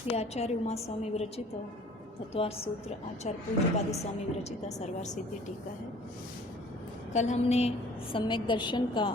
श्री आचार्य उमा स्वामी विरचित तत्वार्थ सूत्र आचार्य पूज्यपाद स्वामी विरचित सर्वार्थ सिद्धि टीका है। कल हमने सम्यक दर्शन का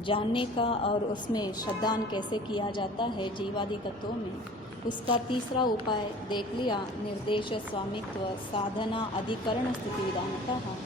जानने का और उसमें श्रद्धान कैसे किया जाता है जीवादि तत्वों में, उसका तीसरा उपाय देख लिया, निर्देश स्वामित्व साधना अधिकरण स्थिति विधान का।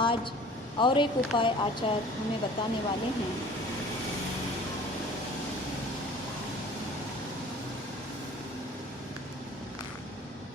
आज और एक उपाय आचार्य हमें बताने वाले हैं।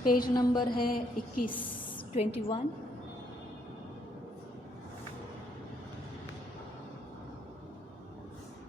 पेज नंबर है 21।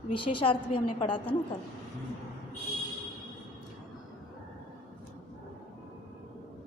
विशेषार्थ भी हमने पढ़ा था ना कल।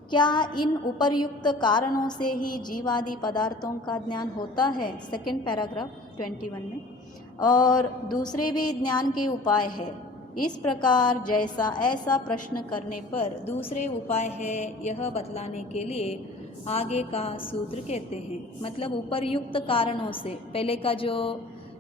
क्या इन उपर्युक्त कारणों से ही जीवादि पदार्थों का ज्ञान होता है? सेकंड पैराग्राफ 21 में। और दूसरे भी ज्ञान के उपाय है। इस प्रकार जैसा ऐसा प्रश्न करने पर दूसरे उपाय है, यह बतलाने के लिए आगे का सूत्र कहते हैं। मतलब उपर्युक्त कारणों से, पहले का जो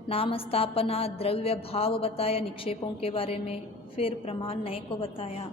नाम स्थापना द्रव्य भाव बताया निक्षेपों के बारे में, फिर प्रमाण नए को बताया,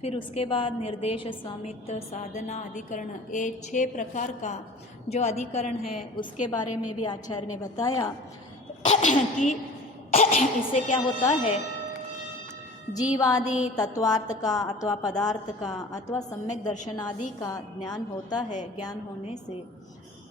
फिर उसके बाद निर्देश स्वामित्व साधना अधिकरण, ये 6 प्रकार का जो अधिकरण है उसके बारे में भी आचार्य ने बताया कि इससे क्या होता है, जीवादि तत्वार्थ का अथवा पदार्थ का अथवा सम्यक दर्शन आदि का ज्ञान होता है। ज्ञान होने से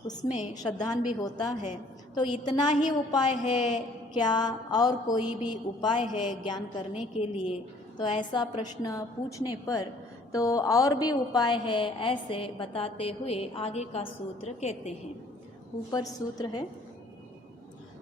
उसमें श्रद्धान भी होता है। तो इतना ही उपाय है क्या और कोई भी उपाय है ज्ञान करने के लिए? तो ऐसा प्रश्न पूछने पर तो और भी उपाय है, ऐसे बताते हुए आगे का सूत्र कहते हैं। ऊपर सूत्र है,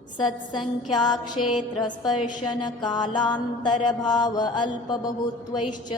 सत्संख्या क्षेत्र स्पर्शन कालांतर भाव अल्प बहुत्वैश्च।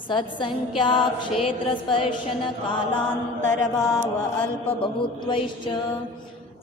सत्संख्या क्षेत्र स्पर्शन कालांतर भाव अल्प बहुत्वैश्च।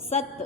सत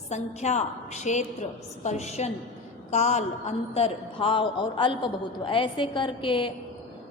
संख्या क्षेत्र स्पर्शन काल अंतर भाव और अल्प बहुत्व, ऐसे करके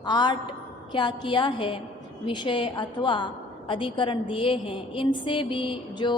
8 क्या किया है विषय अथवा अधिकरण दिए हैं। इनसे भी जो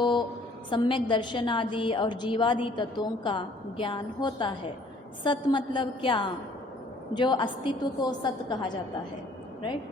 सम्यक दर्शन आदि और जीवादि तत्वों का ज्ञान होता है। सत मतलब क्या? जो अस्तित्व को सत कहा जाता है, राइट।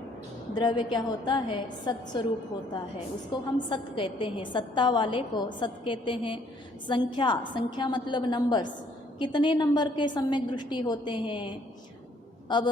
द्रव्य क्या होता है? सत स्वरूप होता है, उसको हम सत कहते हैं, सत्ता वाले को सत कहते हैं। संख्या, संख्या मतलब नंबर्स, कितने नंबर के सम्यक दृष्टि होते हैं। अब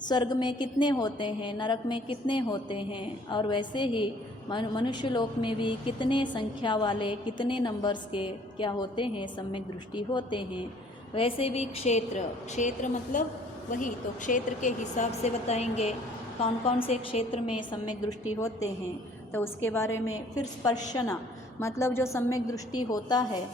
स्वर्ग में कितने होते हैं, नरक में कितने होते हैं, और वैसे ही मनुष्य लोक में भी कितने संख्या वाले, कितने नंबर्स के क्या होते हैं, सम्यक दृष्टि होते हैं। वैसे भी क्षेत्र, क्षेत्र मतलब वही तो क्षेत्र के हिसाब से बताएंगे कौन कौन से क्षेत्र में सम्यक दृष्टि होते हैं, तो उसके बारे में। फिर स्पर्शना मतलब जो सम्यक दृष्टि होता है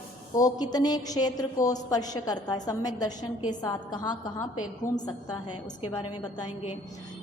वो कितने क्षेत्र को स्पर्श करता है, सम्यक दर्शन के साथ कहाँ कहाँ पे घूम सकता है, उसके बारे में बताएंगे।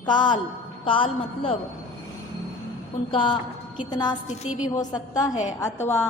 काल, काल मतलब उनका कितना स्थिति भी हो सकता है अथवा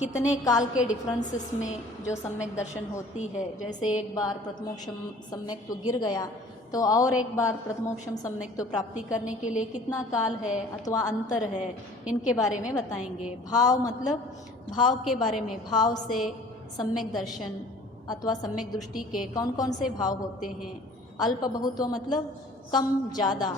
कितने काल के डिफरेंसेस में जो सम्यक दर्शन होती है। जैसे एक बार प्रथमोक्षम सम्यक तो गिर गया, तो और एक बार प्रथमोक्षम सम्यक तो प्राप्ति करने के लिए कितना काल है अथवा अंतर है, इनके बारे में बताएंगे। भाव मतलब भाव के बारे में, भाव से सम्यक दर्शन अथवा सम्यक दृष्टि के कौन कौन से भाव होते हैं। अल्प बहुत्व मतलब कम ज़्यादा,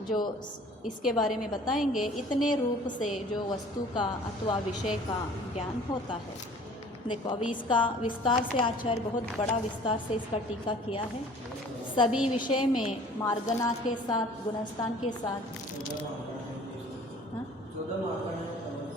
जो इसके बारे में बताएंगे। इतने रूप से जो वस्तु का अथवा विषय का ज्ञान होता है। देखो अभी इसका विस्तार से आचार्य बहुत बड़ा विस्तार से इसका टीका किया है। सभी विषय में मार्गना के साथ गुणस्थान के साथ,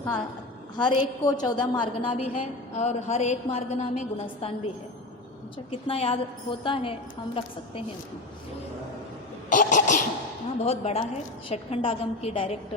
हाँ हर एक को 14 मार्गना भी है और हर एक मार्गना में गुणस्थान भी है। अच्छा, कितना याद होता है हम रख सकते हैं इसमें। हाँ बहुत बड़ा है। षटखंड आगम की डायरेक्ट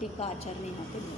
टीका आचार्य ने यहाँ पे दी।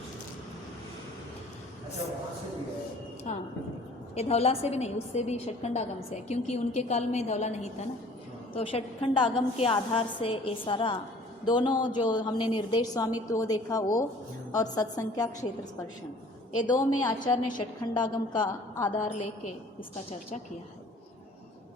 हाँ ये धौला से भी नहीं, उससे भी षटखंड आगम से है, क्योंकि उनके काल में धौला नहीं था ना। तो षटखंड आगम के आधार से ये सारा दोनों जो हमने निर्देश स्वामित्व वो देखा वो, और सत्संख्या क्षेत्र स्पर्शन, ये 2 में आचार्य ने षटखंड आगम का आधार लेके इसका चर्चा किया है।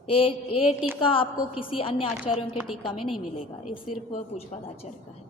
ये टीका आपको किसी अन्य आचार्यों के टीका में नहीं मिलेगा, ये सिर्फ पूज्यपाद आचार्य का है।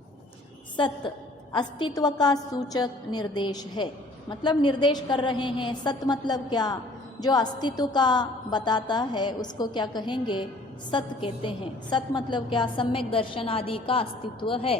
सत अस्तित्व का सूचक निर्देश है, मतलब निर्देश कर रहे हैं। सत मतलब क्या? जो अस्तित्व का बताता है उसको क्या कहेंगे? सत कहते हैं। सत मतलब क्या? सम्यक दर्शन आदि का अस्तित्व है।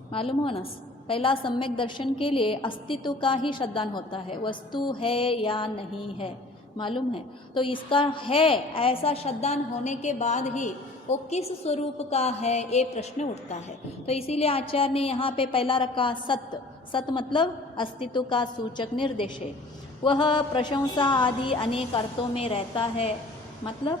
मालूम हो ना? पहला सम्यक दर्शन के लिए अस्तित्व का ही श्रद्धान होता है, वस्तु है या नहीं है, मालूम है। तो इसका है ऐसा श्रद्धान होने के बाद ही वो किस स्वरूप का है ये प्रश्न उठता है। तो इसीलिए आचार्य ने यहाँ पे पहला रखा सत। सत मतलब अस्तित्व का सूचक निर्देश है। वह प्रशंसा आदि अनेक अर्थों में रहता है। मतलब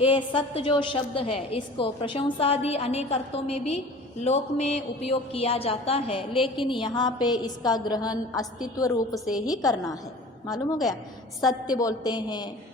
ये सत्य जो शब्द है इसको प्रशंसा आदि अनेक अर्थों में भी लोक में उपयोग किया जाता है, लेकिन यहाँ पे इसका ग्रहण अस्तित्व रूप से ही करना है। मालूम हो गया? सत्य बोलते हैं,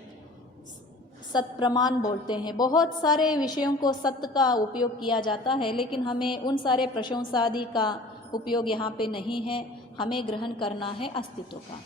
सत प्रमाण बोलते हैं, बहुत सारे विषयों को सत्य का उपयोग किया जाता है, लेकिन हमें उन सारे प्रशंसा आदि का उपयोग यहाँ पे नहीं है। हमें ग्रहण करना है अस्तित्व का।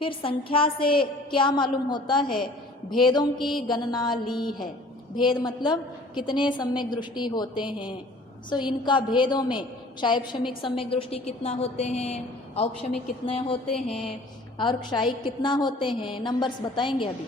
फिर संख्या से क्या मालूम होता है? भेदों की गणना ली है। भेद मतलब कितने सम्यक दृष्टि होते हैं। सो इनका भेदों में क्षायक्षमिक सम्यक दृष्टि कितना होते हैं, औपशमिक कितने होते हैं और क्षायिक कितना होते हैं, नंबर्स बताएंगे अभी।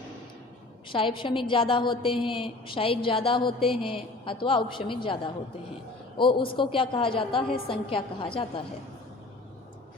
क्षायक्षमिक ज़्यादा होते हैं, क्षायिक ज़्यादा होते हैं अथवा औपशमिक ज़्यादा होते हैं, वो उसको क्या कहा जाता है? संख्या कहा जाता है।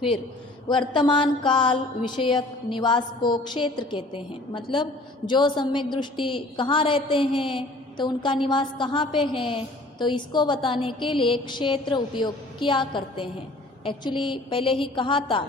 फिर वर्तमान काल विषयक निवास को क्षेत्र कहते हैं। मतलब जो सम्यक दृष्टि कहाँ रहते हैं तो उनका निवास कहाँ पे है, तो इसको बताने के लिए क्षेत्र उपयोग किया करते हैं। एक्चुअली पहले ही कहा था,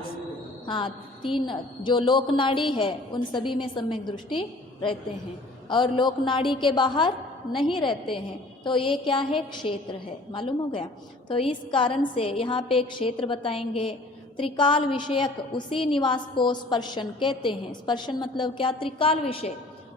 हाँ, 3 जो लोकनाड़ी है उन सभी में सम्यक दृष्टि रहते हैं और लोकनाड़ी के बाहर नहीं रहते हैं, तो ये क्या है? क्षेत्र है। मालूम हो गया? तो इस कारण से यहाँ पे क्षेत्र बताएंगे। त्रिकाल विषयक उसी निवास को स्पर्शन कहते हैं। स्पर्शन मतलब क्या? त्रिकाल विषय,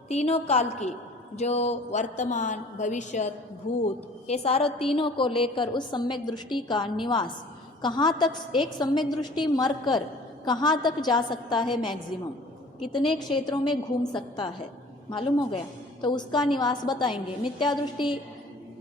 तीनों काल की, जो वर्तमान, भविष्य, भूत, ये सारों तीनों को लेकर उस सम्यक दृष्टि का निवास, कहाँ तक एक सम्यक दृष्टि मरकर कहाँ तक जा सकता है, मैक्सिमम कितने क्षेत्रों में घूम सकता है। मालूम हो गया? तो उसका निवास बताएंगे। मिथ्या दृष्टि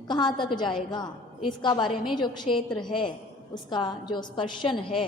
कहाँ तक जाएगा, इसका बारे में जो क्षेत्र है उसका जो स्पर्शन है,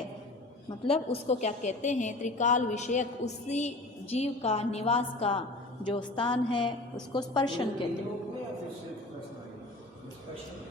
मतलब उसको क्या कहते हैं? त्रिकाल विषयक उसी जीव का निवास का जो स्थान है उसको स्पर्शन कहते हैं।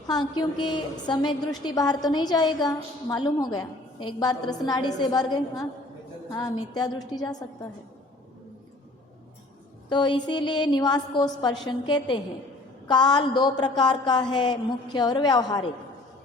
हाँ, क्योंकि सम्यक दृष्टि बाहर तो नहीं जाएगा। मालूम हो गया? एक बार त्रसनाड़ी से भर गए, हाँ, मिथ्या दृष्टि जा सकता है। तो इसीलिए निवास को स्पर्शन कहते हैं। काल 2 प्रकार का है, मुख्य और व्यावहारिक।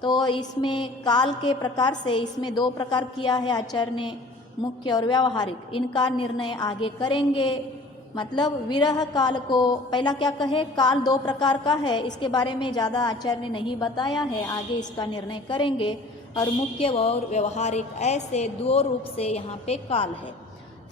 तो इसमें काल के प्रकार से इसमें 2 प्रकार किया है आचार्य ने, मुख्य और व्यावहारिक। इनका निर्णय आगे करेंगे। मतलब विरह काल को पहला क्या कहे? काल 2 प्रकार का है, इसके बारे में ज़्यादा आचार्य ने नहीं बताया है, आगे इसका निर्णय करेंगे। और मुख्य और व्यवहारिक ऐसे 2 रूप से यहाँ पे काल है।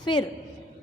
फिर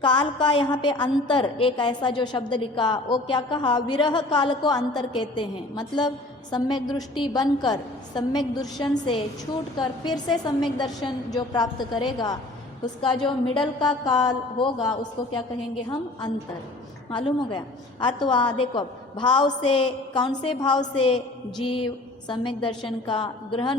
काल का यहाँ पे अंतर, एक ऐसा जो शब्द लिखा, वो क्या कहा? विरह काल को अंतर कहते हैं। मतलब सम्यक दृष्टि बनकर सम्यक दर्शन से छूटकर फिर से सम्यक दर्शन जो प्राप्त करेगा, उसका जो मिडल का काल होगा उसको क्या कहेंगे हम? अंतर। मालूम हो गया? अथवा देखो, भाव से, कौन से भाव से जीव सम्यक दर्शन का ग्रहण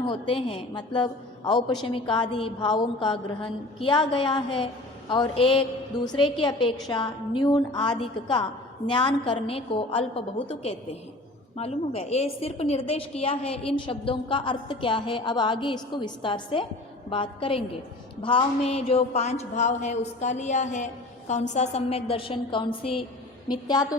होते हैं? मतलब औपशमिक आदि भावों का ग्रहण किया गया है और एक दूसरे की अपेक्षा न्यून आदिक का ज्ञान करने को अल्प बहुत कहते हैं। मालूम हो गया? ये सिर्फ निर्देश किया है, इन शब्दों का अर्थ क्या है अब आगे इसको विस्तार से बात करेंगे। भाव में जो 5 भाव है उसका लिया है, कौन सा सम्यक दर्शन, कौन सी मिथ्या तो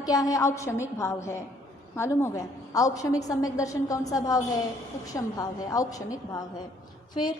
क्या है? औपशमिक भाव है। मालूम हो गया? औपशमिक सम्यक दर्शन कौन सा भाव है? उपशम भाव है, औपशमिक भाव है। फिर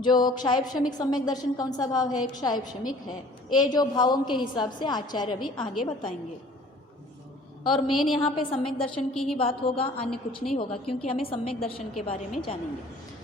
जो क्षायक्षमिक सम्यक दर्शन कौन सा भाव है? क्षायक्षमिक है। ये जो भावों के हिसाब से आचार्य अभी आगे बताएंगे। और मेन यहाँ पे सम्यक दर्शन की ही बात होगा, अन्य कुछ नहीं होगा, क्योंकि हमें सम्यक दर्शन के बारे में जानेंगे।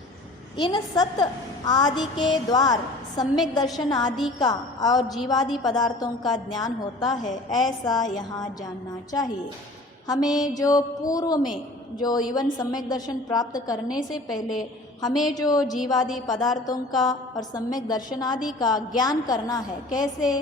इन सत आदि के द्वार सम्यक दर्शन आदि का और जीवादि पदार्थों का ज्ञान होता है, ऐसा यहाँ जानना चाहिए। हमें जो पूर्व में जो इवन सम्यक दर्शन प्राप्त करने से पहले हमें जो जीवादि पदार्थों का और सम्यक दर्शन आदि का ज्ञान करना है। कैसे?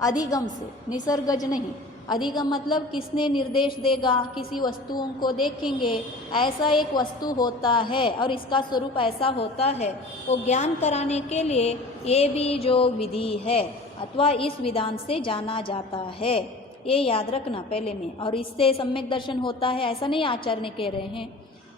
अधिगम से, निसर्गज नहीं। अधिगम मतलब किसने निर्देश देगा, किसी वस्तुओं को देखेंगे, ऐसा एक वस्तु होता है और इसका स्वरूप ऐसा होता है, वो ज्ञान कराने के लिए ये भी जो विधि है अथवा इस विधान से जाना जाता है। ये याद रखना पहले में। और इससे सम्यक दर्शन होता है ऐसा नहीं आचार्य कह रहे हैं।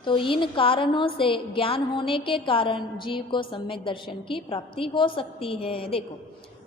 तो इन कारणों से ज्ञान होने के कारण जीव को सम्यक दर्शन की प्राप्ति हो सकती है। देखो,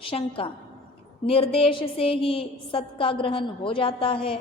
शंका, निर्देश से ही सत का ग्रहण हो जाता है,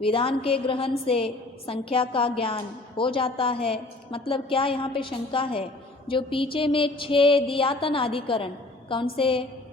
विधान के ग्रहण से संख्या का ज्ञान हो जाता है। मतलब क्या यहाँ पे शंका है? जो पीछे में 6 दिया था ना अधिकरण, कौन से?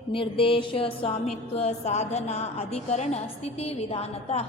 निर्देश, स्वामित्व, साधना, अधिकरण, स्थिति, विधानता।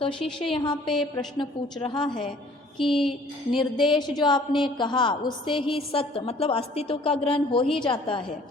तो शिष्य यहाँ पे प्रश्न पूछ रहा है कि निर्देश जो आपने कहा उससे ही सत्य मतलब अस्तित्व का ग्रहण हो ही जाता है,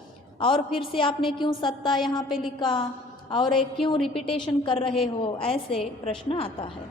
और फिर से आपने क्यों सत्ता यहाँ पे लिखा और एक क्यों रिपीटेशन कर रहे हो, ऐसे प्रश्न आता है।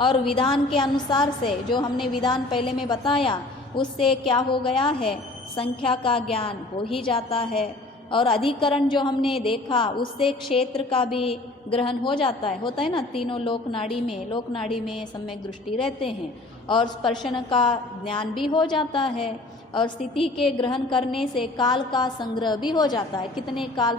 और विधान के अनुसार से जो हमने विधान पहले में बताया उससे क्या हो गया है? संख्या का ज्ञान हो ही जाता है। और अधिकरण जो हमने देखा उससे क्षेत्र का भी ग्रहण हो जाता है, होता है ना। तीनों लोक नाड़ी में सम्यक दृष्टि रहते हैं, और स्पर्शन का ज्ञान भी हो जाता है। और स्थिति के ग्रहण करने से काल का संग्रह भी हो जाता है, कितने काल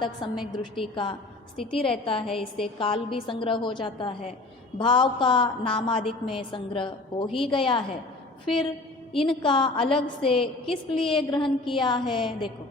तक सम्यक दृष्टि का स्थिति रहता है, इससे काल भी संग्रह हो जाता है। भाव का नामादिक में संग्रह हो ही गया है। फिर इनका अलग से किस लिए ग्रहण किया है? देखो,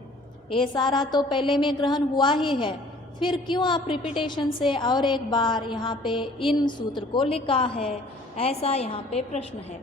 ये सारा तो पहले में ग्रहण हुआ ही है, फिर क्यों आप रिपीटेशन से और एक बार यहाँ पे इन सूत्र को लिखा है, ऐसा यहाँ पे प्रश्न है।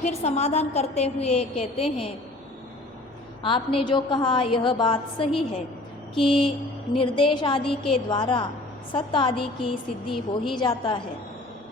फिर समाधान करते हुए कहते हैं, आपने जो कहा यह बात सही है कि निर्देश आदि के द्वारा सत आदि की सिद्धि हो ही जाता है,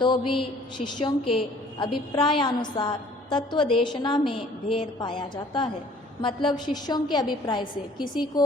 तो भी शिष्यों के अभिप्राय अनुसार तत्वदेशना में भेद पाया जाता है। मतलब शिष्यों के अभिप्राय से किसी को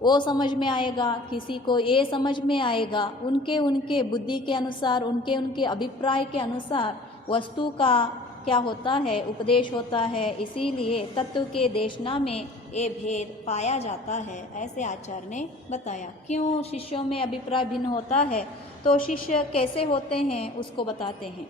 वो समझ में आएगा, किसी को ये समझ में आएगा, उनके बुद्धि के अनुसार, उनके अभिप्राय के अनुसार वस्तु का क्या होता है? उपदेश होता है। इसीलिए तत्व के देशना में ये भेद पाया जाता है, ऐसे आचार्य ने बताया। क्यों शिष्यों में अभिप्राय भिन्न होता है? तो शिष्य कैसे होते हैं उसको बताते हैं।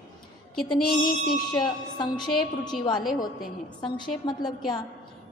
कितने ही शिष्य संक्षेप रुचि वाले होते हैं। संक्षेप मतलब क्या?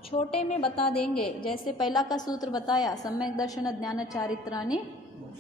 छोटे में बता देंगे। जैसे पहला का सूत्र बताया, सम्यक दर्शन ज्ञान चारित्राणि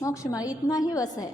मोक्षमार्ग, इतना ही बस है।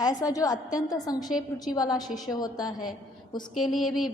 ऐसा जो अत्यंत संक्षेप रुचि वाला शिष्य होता है उसके लिए भी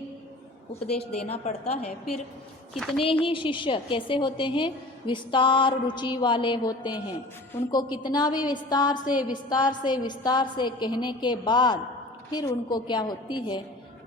उपदेश देना पड़ता है। फिर कितने ही शिष्य कैसे होते हैं? विस्तार रुचि वाले होते हैं। उनको कितना भी विस्तार से कहने के बाद फिर उनको क्या होती है?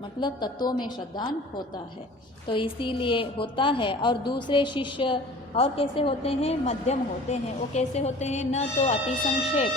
मतलब तत्वों में श्रद्धान होता है, तो इसीलिए होता है। और दूसरे शिष्य और कैसे होते हैं? मध्यम होते हैं। वो कैसे होते हैं? न तो अति संक्षेप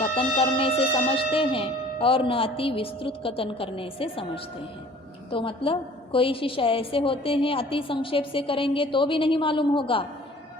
कथन करने से समझते हैं और न अति विस्तृत कथन करने से समझते हैं। तो मतलब कोई शिष्य ऐसे होते हैं अति संक्षेप से करेंगे तो भी नहीं मालूम होगा,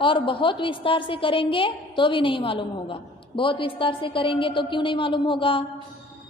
और बहुत विस्तार से करेंगे तो भी नहीं मालूम होगा। बहुत विस्तार से करेंगे तो क्यों नहीं मालूम होगा?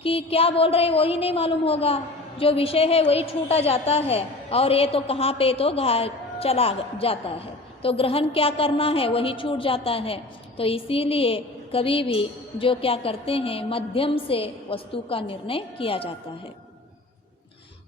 कि क्या बोल रहे हैं वही नहीं मालूम होगा, जो विषय है वही छूटा जाता है, और ये तो कहाँ पे तो चला जाता है, तो ग्रहण क्या करना है वही छूट जाता है। तो इसीलिए कभी भी जो क्या करते हैं, मध्यम से वस्तु का निर्णय किया जाता है।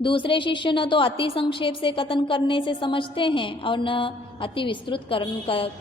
दूसरे शिष्य न तो अति संक्षेप से कथन करने से समझते हैं और न अति विस्तृत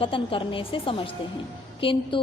कथन करने से समझते हैं, किंतु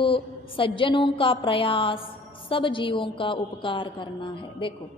सज्जनों का प्रयास सब जीवों का उपकार करना है। देखो,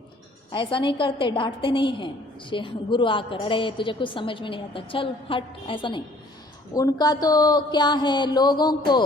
ऐसा नहीं करते, डांटते नहीं हैं गुरु आकर, अरे तुझे कुछ समझ में नहीं आता, चल हट, ऐसा नहीं। उनका तो क्या है, लोगों को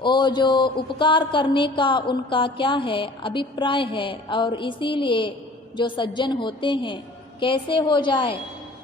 वो जो उपकार करने का उनका क्या है, अभिप्राय है। और इसीलिए जो सज्जन होते हैं कैसे हो जाए,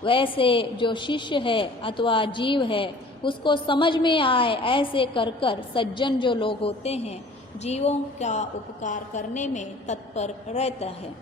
वैसे जो शिष्य है अथवा जीव है उसको समझ में आए, ऐसे कर कर सज्जन जो लोग होते हैं जीवों का उपकार करने में तत्पर रहता है।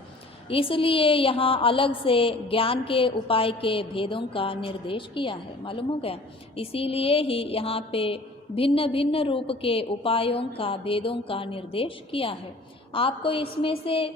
इसलिए यहाँ अलग से ज्ञान के उपाय के भेदों का निर्देश किया है, मालूम हो गया। इसीलिए ही यहाँ पे भिन्न भिन्न रूप के उपायों का भेदों का निर्देश किया है। आपको इसमें से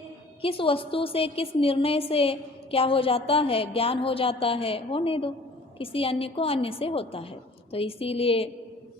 किस वस्तु से किस निर्णय से क्या हो जाता है, ज्ञान हो जाता है, होने दो, किसी अन्य को अन्य से होता है, तो इसीलिए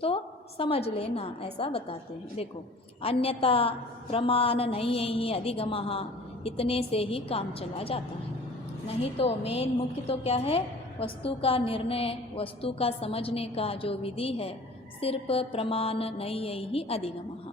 तो समझ लेना, ऐसा बताते हैं। देखो, अन्यथा प्रमाण नहीं ही अधिगमः, इतने से ही काम चला जाता है। नहीं तो मेन मुख्य तो क्या है, वस्तु का निर्णय, वस्तु का समझने का जो विधि है, सिर्फ प्रमाण नहीं ही अधिगमः।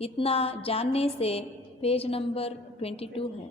इतना जानने से, पेज नंबर 22 है,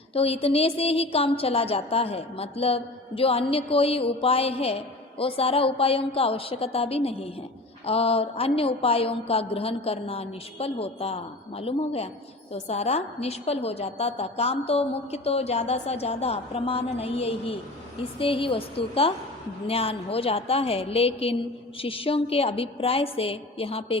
तो इतने से ही काम चला जाता है। मतलब जो अन्य कोई उपाय है वो सारा उपायों का आवश्यकता भी नहीं है और अन्य उपायों का ग्रहण करना निष्फल होता, मालूम हो गया, तो सारा निष्फल हो जाता था। काम तो मुख्य तो ज़्यादा से ज़्यादा प्रमाण नहीं है ही, इससे ही वस्तु का ज्ञान हो जाता है। लेकिन शिष्यों के अभिप्राय से यहाँ पे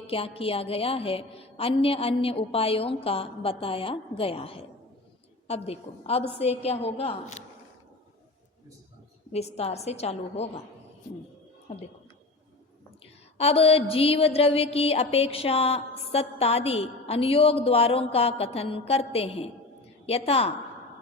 क्या किया गया है, अन्य उपायों का बताया गया है। अब देखो, अब से क्या होगा, विस्तार से चालू होगा। अब देखो, अब जीव द्रव्य की अपेक्षा सत्तादि अनुयोग द्वारों का कथन करते हैं। यथा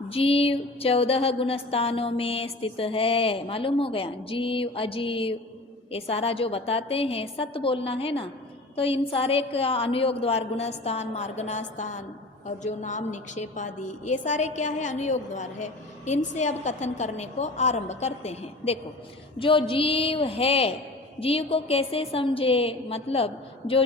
जीव 14 गुणस्थानों में स्थित है, मालूम हो गया, जीव अजीव ये सारा जो बताते हैं, सत्य बोलना है ना, तो इन सारे का अनुयोग द्वार, गुणस्थान, मार्गनास्थान और जो नाम निक्षेप आदि, ये सारे क्या है, अनुयोग द्वार है। इनसे अब कथन करने को आरंभ करते हैं। देखो, जो जीव है, जीव को कैसे समझे, मतलब जो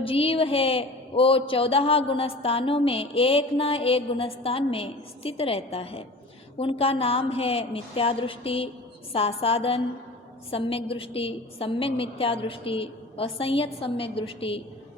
जीव है वो 14 गुणस्थानों में एक ना एक गुणस्थान में स्थित रहता है। उनका नाम है मिथ्या दृष्टि, सासादन, सम्यक दृष्टि, सम्यक मिथ्या दृष्टि, असंयत सम्यक दृष्टि,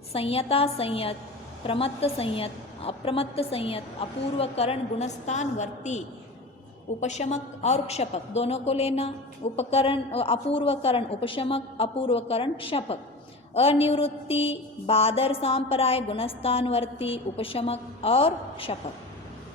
संयता संयत, प्रमत्त संयत, अप्रमत्त संयत, अपूर्वकरण गुणस्थान वर्ती, उपशमक और क्षपक दोनों को लेना, उपकरण अपूर्वकरण उपशमक, अपूर्वकरण क्षपक, अनिवृत्ति बादर सांप्राय गुणस्थानवर्ती उपशमक और क्षपक,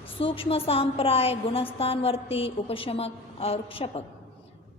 सूक्ष्म सांप्राय गुणस्थानवर्ती उपशमक और क्षपक।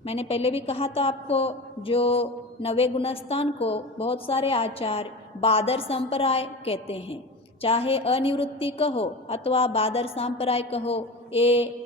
मैंने पहले भी कहा था आपको, जो 9 गुणस्थान को बहुत सारे आचार्य बादर संप्राय कहते हैं। चाहे अनिवृत्ति कहो अथवा बादर सांप्राय कहो, ये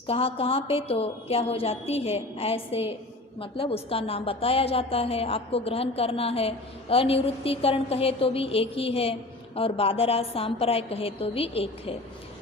कहाँ पे तो क्या हो जाती है, ऐसे मतलब उसका नाम बताया जाता है, आपको ग्रहण करना है। अनिवृत्तिकरण कहे तो भी एक ही है और बादरा सांप्राय कहे तो भी एक है।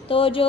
तो जो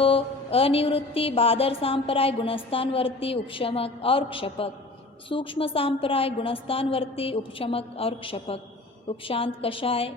अनिवृत्ति बादर सांप्राय गुणस्थानवर्ती उपशमक और क्षपक, सूक्ष्म सांप्राय गुणस्थानवर्ती उपशमक और क्षपक, उपशांत कषाय,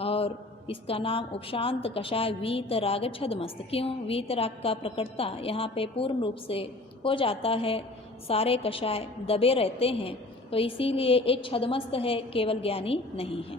और इसका नाम उपशांत कषाय वीतराग छदमस्त। क्यों, वीतराग का प्रकटता यहाँ पे पूर्ण रूप से हो जाता है, सारे कषाय दबे रहते हैं, तो इसीलिए एक छदमस्त है, केवल ज्ञानी नहीं है।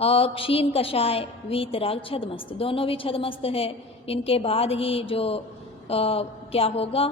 और क्षीण कषाय वीतराग छदमस्त, दोनों भी छदमस्त है। इनके बाद ही जो क्या होगा,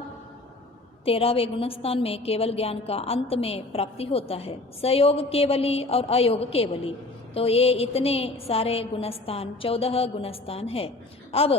13वें गुणस्थान में केवल ज्ञान का अंत में प्राप्ति होता है। सयोग केवली और अयोग केवली, तो ये इतने सारे गुणस्थान 14 गुणस्थान है। अब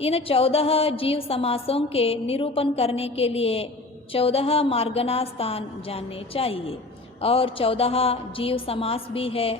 इन 14 जीव समासों के निरूपण करने के लिए 14 मार्गनास्थान जानने चाहिए। और 14 जीव समास भी है।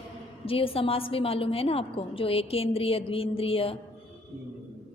जीव समास भी मालूम है ना आपको, जो एकेंद्रिय, द्विंद्रिय,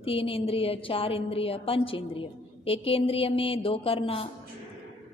3 इंद्रिय, 4 इंद्रिय, 5 इंद्रिय। एकेंद्रिय में 2 करना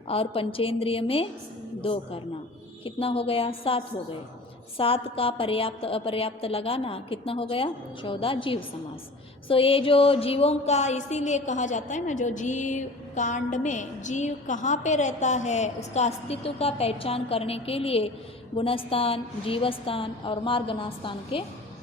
और पंचेंद्रिय में 2 करना, कितना हो गया, 7 हो गए। 7 का पर्याप्त अपर्याप्त लगाना, कितना हो गया, 14 जीव समास। सो ये जो जीवों का इसीलिए कहा जाता है ना, जो जीव कांड में जीव कहाँ पे रहता है, उसका अस्तित्व का पहचान करने के लिए गुणस्थान, जीवस्थान और मार्गनास्थान के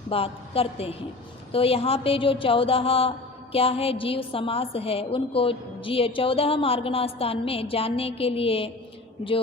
बात करते हैं। तो यहाँ पे जो 14 क्या है, जीव समास है, उनको 14 मार्गनास्थान में जानने के लिए जो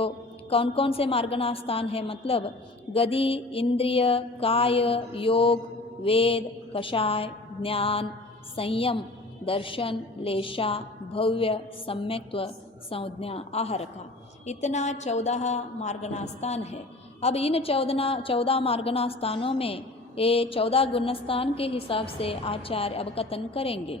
कौन कौन से मार्गनास्थान है, मतलब गति, इंद्रिय, काय, योग, वेद, कषाय, ज्ञान, संयम, दर्शन, लेशा, भव्य, सम्यक्त्व, संज्ञा, आहार का, इतना 14 मार्गनास्थान है। अब इन 14 मार्गनास्थानों में ये 14 गुणस्थान के हिसाब से आचार्य अब कथन करेंगे।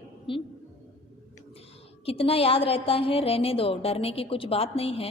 कितना याद रहता है, रहने दो, डरने की कुछ बात नहीं है,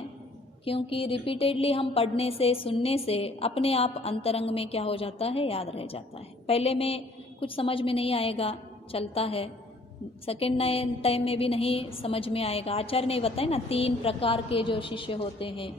क्योंकि रिपीटेडली हम पढ़ने से, सुनने से अपने आप अंतरंग में क्या हो जाता है, याद रह जाता है। पहले में कुछ समझ में नहीं आएगा, चलता है, सेकेंड टाइम में भी नहीं समझ में आएगा। आचार्य ने बताया ना, 3 प्रकार के जो शिष्य होते हैं,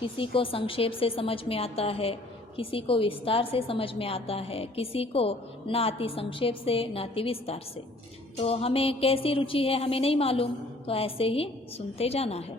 किसी को संक्षेप से समझ में आता है, किसी को विस्तार से समझ में आता है, किसी को ना अति संक्षेप से ना अति विस्तार से। तो हमें कैसी रुचि है हमें नहीं मालूम, तो ऐसे ही सुनते जाना है।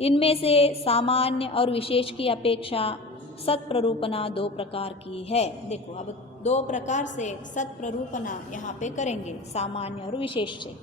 इनमें से सामान्य और विशेष की अपेक्षा सत्प्ररूपणा 2 प्रकार की है। देखो अब दो प्रकार से सत्प्ररूपणा यहाँ पे करेंगे, सामान्य और विशेष से।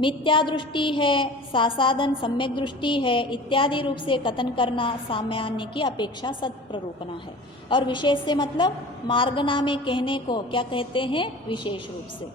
मिथ्या दृष्टि है, सासाधन सम्यक दृष्टि है इत्यादि रूप से कथन करना सामान्य की अपेक्षा सत्प्ररूपणा है। और विशेष से मतलब मार्गना में कहने को क्या कहते हैं, विशेष रूप से।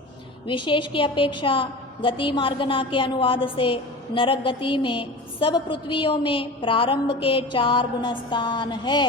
विशेष की अपेक्षा गति मार्गना के अनुवाद से नरक गति में सब पृथ्वियों में प्रारंभ के 4 गुणस्थान है।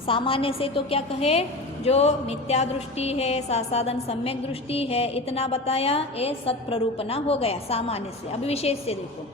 सामान्य से तो क्या कहे, जो मिथ्या दृष्टि है, सासाधन सम्यक दृष्टि है, इतना बताया, ये सत्प्ररूपणा हो गया सामान्य से। अब विशेष से देखो,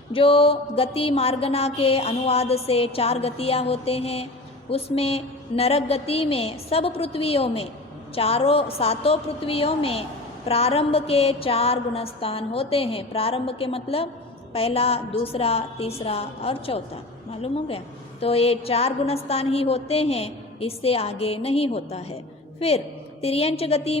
जो गति मार्गना के अनुवाद से 4 गतियाँ होते हैं, उसमें नरक गति में सब पृथ्वियों में, 7 पृथ्वियों में प्रारंभ के 4 गुणस्थान होते हैं। प्रारंभ के मतलब पहला, दूसरा, तीसरा और चौथा, मालूम हो गया। तो ये 4 गुणस्थान ही होते हैं, इससे आगे नहीं होता है। फिर तिर्यंच गति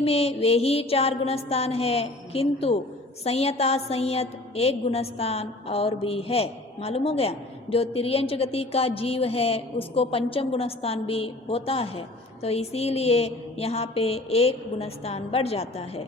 में वे ही 4 गुणस्थान है, किंतु संयता संयत 1 गुणस्थान और भी है, मालूम हो गया। जो तिर्यंच गति का जीव है उसको पंचम गुणस्थान भी होता है, तो इसीलिए यहाँ पे 1 गुणस्थान बढ़ जाता है।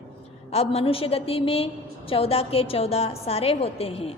अब मनुष्य गति में 14 के 14 सारे होते हैं।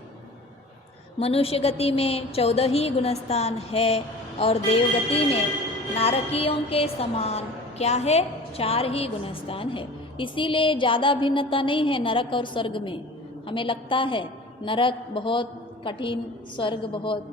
मनुष्य गति में 14 ही गुणस्थान है और देव गति में नारकियों के समान क्या है, 4 ही गुणस्थान है। इसीलिए ज़्यादा भिन्नता नहीं है नरक और स्वर्ग में। हमें लगता है नरक बहुत कठिन, स्वर्ग बहुत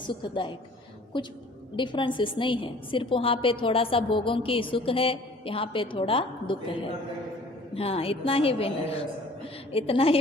सुखदायक, कुछ डिफरेंसेस नहीं है। सिर्फ वहाँ पे थोड़ा सा भोगों की सुख है, यहाँ पे थोड़ा दुख है। हाँ, इतना ही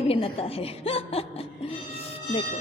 भिन्नता है। देखो,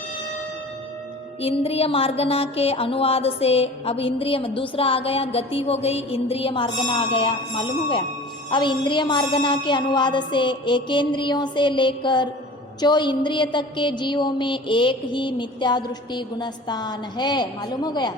इंद्रिय मार्गना के अनुवाद से, अब इंद्रिय दूसरा आ गया, गति हो गई, इंद्रिय मार्गना आ गया, मालूम हो गया। अब इंद्रिय मार्गना के अनुवाद से एकेंद्रियों से लेकर 4 इंद्रिय तक के जीवों में 1 ही मिथ्या दृष्टि गुणस्थान है, मालूम हो गया।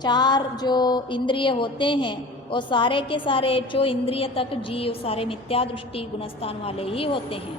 4 जो इंद्रिय होते हैं वो सारे के सारे 4 इंद्रिय तक जीव सारे मिथ्या दृष्टि गुणस्थान वाले ही होते हैं।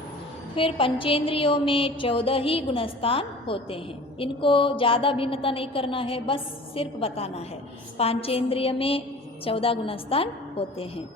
फिर पंचेंद्रियों में 14 ही गुणस्थान होते हैं। इनको ज़्यादा भिन्नता नहीं करना है, बस सिर्फ बताना है। पांचेंद्रिय में 14 गुणस्थान होते हैं।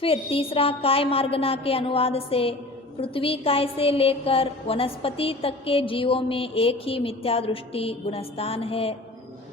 फिर तीसरा काय मार्गना के अनुवाद से पृथ्वी काय से लेकर वनस्पति तक के जीवों में 1 ही मिथ्या दृष्टि गुणस्थान है।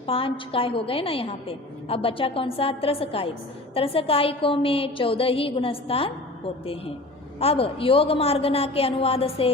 5 काय हो गए ना यहाँ पे। अब बचा कौन सा, त्रसकाय। त्रसकायिकों में 14 ही गुणस्थान होते हैं। अब योग मार्गना के अनुवाद से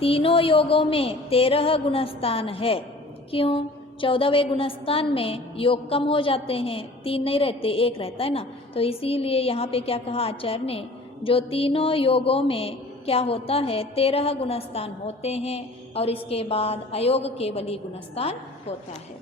तीनों योगों में 13 गुणस्थान है। क्यों, 14वें गुणस्थान में योग कम हो जाते हैं, 3 नहीं रहते, 1 रहता है ना। तो इसीलिए यहाँ पे क्या कहा आचार्य ने, जो तीनों योगों में क्या होता है, 13 गुणस्थान होते हैं और इसके बाद अयोग केवली गुणस्थान होता है।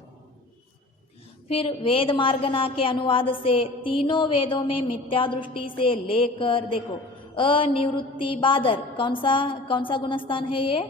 फिर वेद मार्गना के अनुवाद से तीनों वेदों में मिथ्या दृष्टि से लेकर, देखो, अनिवृत्ति बादर, कौन सा गुणस्थान है ये,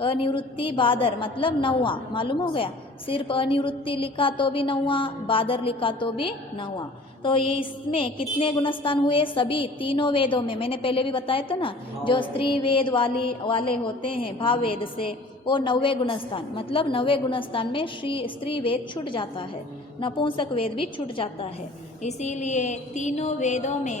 अनिवृत्ति बादर मतलब 9वां, मालूम हो गया। सिर्फ अनिवृत्ति लिखा तो भी 9वां, बादर लिखा तो भी 9वां। तो ये इसमें कितने गुणस्थान हुए, सभी तीनों वेदों में। मैंने पहले भी बताया था ना, जो स्त्री वेद वाले होते हैं भाव वेद से, वो 9वें गुणस्थान, मतलब 9वें गुणस्थान में स्त्री वेद छूट जाता है, नपुंसक वेद भी छूट जाता है। इसीलिए तीनों वेदों में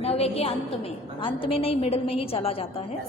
9वें के अंत में नहीं, मिडिल में ही चला जाता है।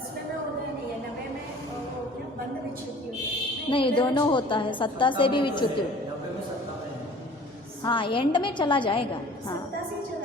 नहीं, दोनों होता है, सत्ता से भी विच्युति। हाँ, एंड में चला जाएगा। हाँ,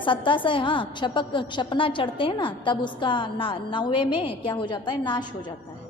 सत्ता से, हाँ, क्षपना चढ़ते हैं ना, तब उसका 9वें में क्या हो जाता है, नाश हो जाता है।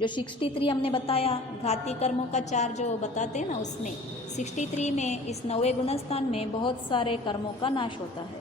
जो 63 हमने बताया, घाती कर्मों का 4 जो बताते हैं ना, उसमें 63 में इस 9वें गुणस्थान में बहुत सारे कर्मों का नाश होता है।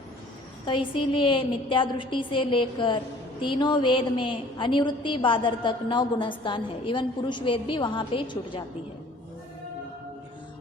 तो इसीलिए मिथ्या दृष्टि से लेकर तीनों वेद में अनिवृत्ति बादर तक 9 गुणस्थान है। इवन पुरुष वेद भी वहाँ पे छूट जाती है।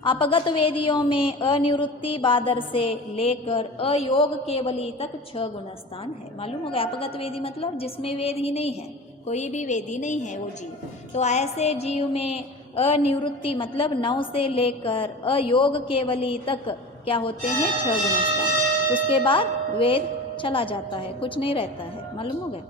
अपगत वेदियों में अनिवृत्ति बादर से लेकर अयोग केवली तक 6 गुणस्थान है, मालूम होगा। अपगत वेदी मतलब जिसमें वेद ही नहीं है, कोई भी वेदी नहीं है वो जीव। तो ऐसे जीव में अनिवृत्ति मतलब 9 से लेकर अयोग केवली तक क्या होते हैं, 6 गुणस्थान। उसके बाद वेद चला जाता है, कुछ नहीं रहता है, मालूम हो गया।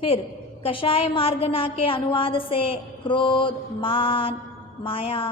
फिर कषाय मार्गना के अनुवाद से क्रोध, मान, माया,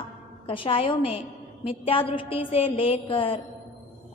कषायों में मिथ्या दृष्टि से लेकर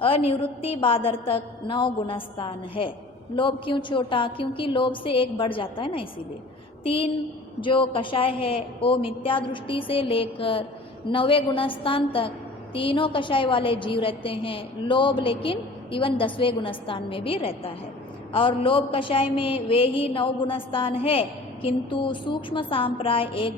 अनिवृत्ति बादर तक 9 गुणस्थान है। लोभ क्यों छोटा? क्योंकि लोभ से एक बढ़ जाता है ना, इसीलिए। 3 जो कषाय है वो मिथ्या दृष्टि से लेकर 9वें गुणस्थान तक तीनों कषाय वाले जीव रहते हैं। लोभ लेकिन इवन 10वें गुणस्थान में भी रहता है। और लोभ कषाय में वे ही 9 गुणस्थान है, किंतु सूक्ष्म सांप्राय 1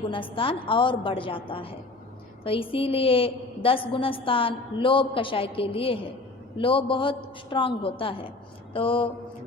गुणस्थान और बढ़ जाता है। तो इसीलिए 10 गुणस्थान लोभ कषाय के लिए है। लोभ बहुत स्ट्रांग होता है। तो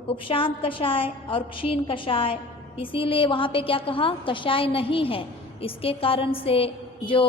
उपशांत कषाय और क्षीण कषाय, इसीलिए वहाँ पे क्या कहा? कषाय नहीं है। इसके कारण से जो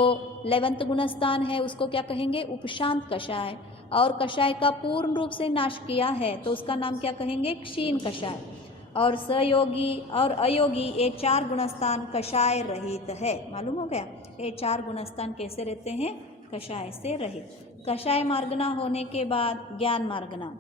11वें गुणस्थान है उसको क्या कहेंगे? उपशांत कषाय। और कषाय का पूर्ण रूप से नाश किया है तो उसका नाम क्या कहेंगे? क्षीण कषाय। और सहयोगी और अयोगी ये 4 गुणस्थान कषाय रहित है। मालूम हो गया? ये 4 गुणस्थान कैसे रहते हैं? कषाय से रहित। कषाय मार्गना होने के बाद ज्ञान मार्गना,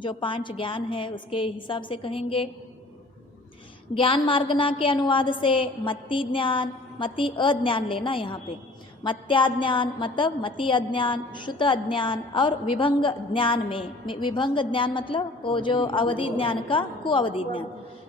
जो 5 ज्ञान है उसके हिसाब से कहेंगे। ज्ञान मार्गना के अनुवाद से मति ज्ञान, मति अज्ञान लेना यहाँ पे। मत्याज्ञान मतलब मति अज्ञान, श्रुत अज्ञान और विभंग ज्ञान में, विभंग ज्ञान मतलब वो जो अवधि ज्ञान का कुअवधि ज्ञान।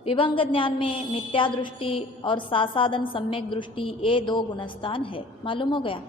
विभंग ज्ञान में मिथ्या दृष्टि और सासाधन सम्यक दृष्टि ये 2 गुणस्थान है। मालूम हो गया?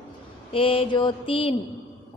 ये जो 3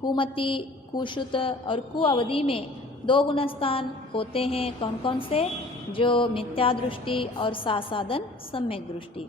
कुमति, कुश्रुत और कुअवधि में 2 गुणस्थान होते हैं। कौन कौन से? जो मिथ्या दृष्टि और सासाधन सम्यक दृष्टि।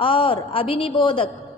और अभिनिबोधक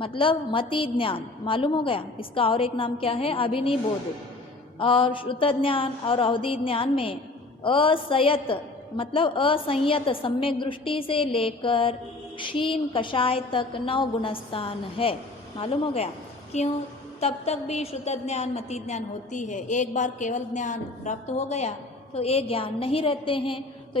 मतलब मति ज्ञान। मालूम हो गया? इसका और एक नाम क्या है? अभिनिबोधक। और श्रुत ज्ञान और अवधि ज्ञान में असंयत मतलब असंयत सम्यक दृष्टि से लेकर क्षीण कषाय तक 9 गुणस्थान है। मालूम हो गया? क्यों? तब तक भी श्रुत ज्ञान मति ज्ञान होती है। एक बार केवल ज्ञान प्राप्त हो गया तो ये ज्ञान नहीं रहते हैं। तो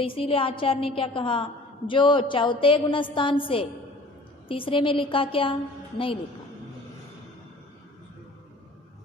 इसीलिए आचार्य ने क्या कहा? जो 4थे गुणस्थान से, तीसरे में लिखा क्या? नहीं लिखा,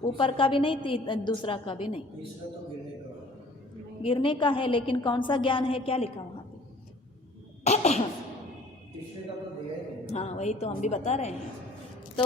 ऊपर का भी नहीं, दूसरा का भी नहीं, गिरने का है। लेकिन कौन सा ज्ञान है, क्या लिखा वहाँ पे? हाँ, वही तो हम भी बता रहे हैं। तो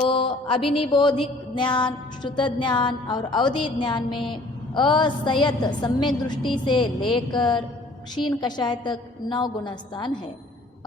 अभिनिबोधिक ज्ञान, श्रुत ज्ञान और अवधि ज्ञान में असंयत सम्यक दृष्टि से लेकर क्षीण कषाय तक 9 गुणस्थान है।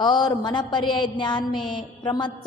और मन पर्याय ज्ञान में प्रमत्त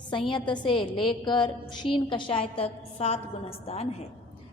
संयत से लेकर क्षीण कषाय तक 7 गुणस्थान है।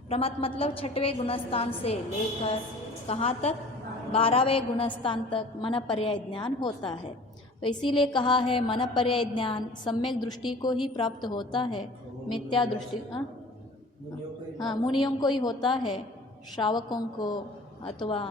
प्रमत्त मतलब 6वें गुणस्थान से लेकर कहाँ तक? 12वें गुणस्थान तक मन पर्याय ज्ञान होता है। तो इसीलिए कहा है मन पर्याय ज्ञान सम्यक दृष्टि को ही प्राप्त होता है, मिथ्या दृष्टि हाँ मुनियों को ही होता है, श्रावकों को अथवा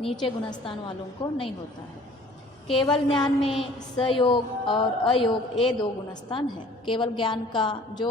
नीचे गुणस्थान वालों को नहीं होता है। केवल ज्ञान में सयोग और अयोग ये 2 गुणस्थान है। केवल ज्ञान का जो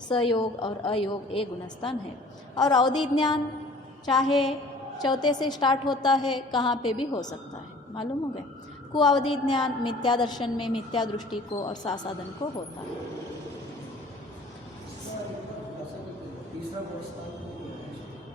सयोग और अयोग ये गुणस्थान है। और अवधि ज्ञान चाहे 4थे से स्टार्ट होता है, कहाँ पे भी हो सकता है। मालूम हो गया? कुअवधि ज्ञान मिथ्या दर्शन में मिथ्या दृष्टि को और सासाधन को होता है।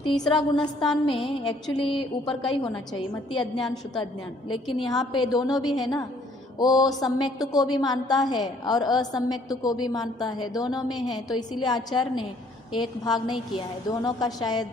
तीसरा गुणस्थान में एक्चुअली ऊपर का ही होना चाहिए, मति अज्ञान श्रुत अज्ञान। लेकिन यहाँ पे दोनों भी है ना, वो सम्यक्त को भी मानता है और असम्यक्त को भी मानता है, दोनों में है। तो इसीलिए आचार्य ने एक भाग नहीं किया है, दोनों का शायद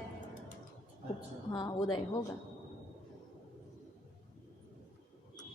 हाँ उदय होगा।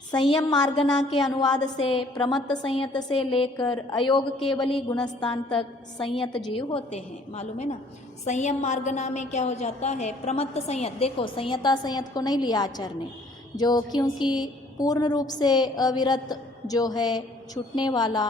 संयम मार्गना के अनुवाद से प्रमत्त संयत से लेकर अयोग केवली गुणस्थान तक संयत जीव होते हैं। मालूम है ना? संयम मार्गना में क्या हो जाता है? प्रमत्त संयत। देखो संयता संयत को नहीं लिया आचार्य ने, जो क्योंकि पूर्ण रूप से अविरत जो है छूटने वाला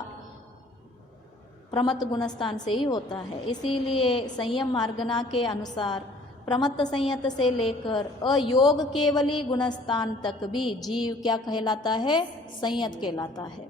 प्रमत्त गुणस्थान से ही होता है। इसीलिए संयम मार्गना के अनुसार प्रमत्त संयत से लेकर अयोग केवली गुणस्थान तक भी जीव क्या कहलाता है? संयत कहलाता है।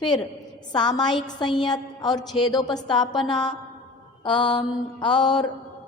फिर सामायिक संयत और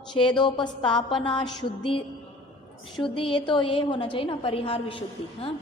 छेदोपस्थापना शुद्धि ये तो ये होना चाहिए ना, परिहार विशुद्धि। हाँ,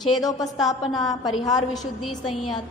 छेदोपस्थापना परिहार विशुद्धि संयत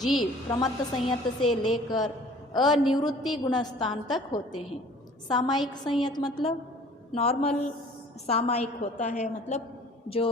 जीव प्रमत्त संयत से लेकर अनिवृत्ति गुणस्थान तक होते हैं। सामायिक संयत मतलब नॉर्मल सामायिक होता है, मतलब जो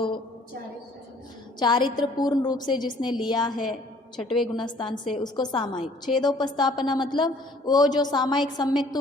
चारित्र पूर्ण रूप से जिसने लिया है 6वें गुणस्थान से, उसको सामायिक। छेदोपस्थापना मतलब वो जो सामायिक सम्यक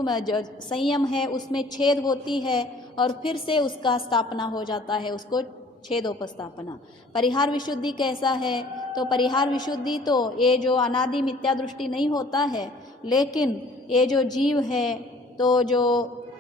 संयम है उसमें छेद होती है और फिर से उसका स्थापना हो जाता है, उसको छेदोपस्थापना। परिहार विशुद्धि कैसा है? तो परिहार विशुद्धि तो ये जो अनादि मिथ्या दृष्टि नहीं होता है, लेकिन ये जो जीव है तो जो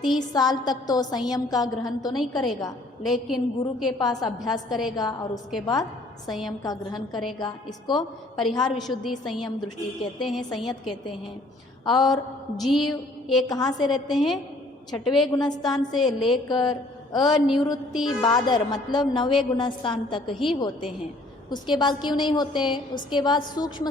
30 साल तक तो संयम का ग्रहण तो नहीं करेगा, लेकिन गुरु के पास अभ्यास करेगा और उसके बाद संयम का ग्रहण करेगा। इसको परिहार विशुद्धि संयम दृष्टि कहते हैं, संयत कहते हैं। और जीव ये कहाँ से रहते हैं? 6वें गुणस्थान से लेकर अनिवृत्ति बादर मतलब 9वें गुणस्थान तक ही होते हैं। उसके बाद क्यों नहीं होते? उसके बाद सूक्ष्म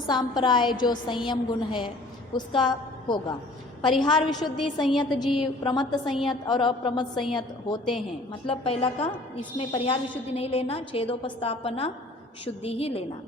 सांप्राय जो संयम गुण है उसका होगा। परिहार विशुद्धि संयत जीव प्रमत्त संयत और अप्रमत्त संयत होते हैं। मतलब पहला का इसमें परिहार विशुद्धि नहीं लेना, छेदोपस्थापना शुद्धि ही लेना।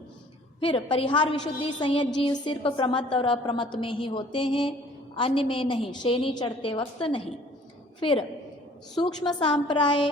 फिर परिहार विशुद्धि संयत जीव सिर्फ प्रमत्त और अप्रमत्त में ही होते हैं, अन्य में नहीं, श्रेणी चढ़ते वक्त नहीं। फिर सूक्ष्म सांप्राय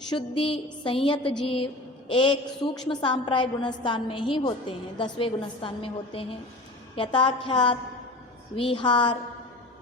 शुद्धि संयत जीव एक सूक्ष्म सांप्राय गुणस्थान में ही होते हैं, 10वें गुणस्थान में होते हैं। यथाख्यात विहार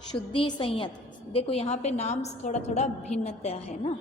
शुद्धि संयत, देखो यहाँ पे नाम थोड़ा थोड़ा भिन्नता है ना।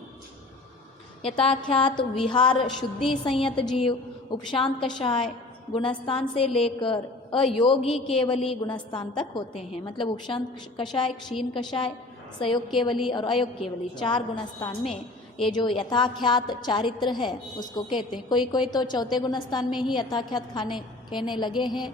यथाख्यात विहार शुद्धि संयत जीव उपशांत कषाय गुणस्थान से लेकर अयोगी केवली गुणस्थान तक होते हैं। मतलब उपशांत कषाय, क्षीण कषाय, सयोग केवली और अयोग केवली 4 गुणस्थान में ये जो यथाख्यात चारित्र है उसको कहते हैं। कोई कोई तो 4थे गुणस्थान में ही यथाख्यात कहने लगे हैं,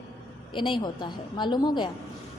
ये नहीं होता है, मालूम हो गया।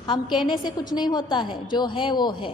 हम कहने से कुछ नहीं होता है, जो है वो है।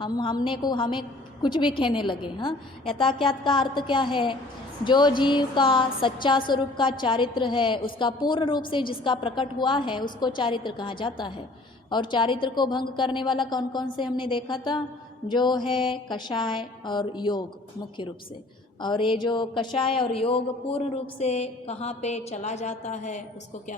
हमें कुछ भी कहने लगे। हाँ, यथाख्यात का अर्थ क्या है? जो जीव का सच्चा स्वरूप का चारित्र है, उसका पूर्ण रूप से जिसका प्रकट हुआ है उसको चारित्र कहा जाता है। और चारित्र को भंग करने वाला कौन कौन से हमने देखा था? जो है कषाय और योग मुख्य रूप से। और ये जो कषाय और योग पूर्ण रूप से कहाँ पे चला जाता है उसको क्या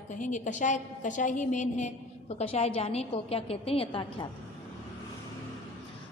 कहेंगे? कषाय ही मेन है, तो कषाय जाने को क्या कहते हैं? यथाख्यात।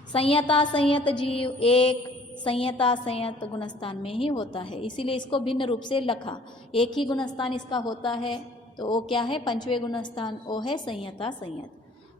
संयता संयत जीव एक संयता संयत गुणस्थान में ही होता है, इसीलिए इसको भिन्न रूप से लखा। एक ही गुणस्थान इसका होता है, तो वो क्या है? 5वें गुणस्थान, वो है संयता संयत।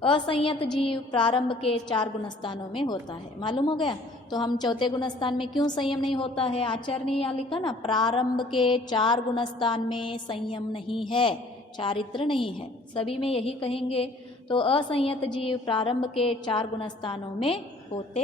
असंयत जीव प्रारंभ के 4 गुणस्थानों में होता है, मालूम हो गया। तो हम 4थे गुणस्थान में क्यों संयम नहीं होता है? आचार्य ने यहाँ लिखा ना, प्रारंभ के 4 गुणस्थान में संयम नहीं है, चारित्र नहीं है, सभी में यही कहेंगे। तो असंयत जीव प्रारंभ के 4 गुणस्थानों में होते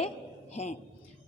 हैं।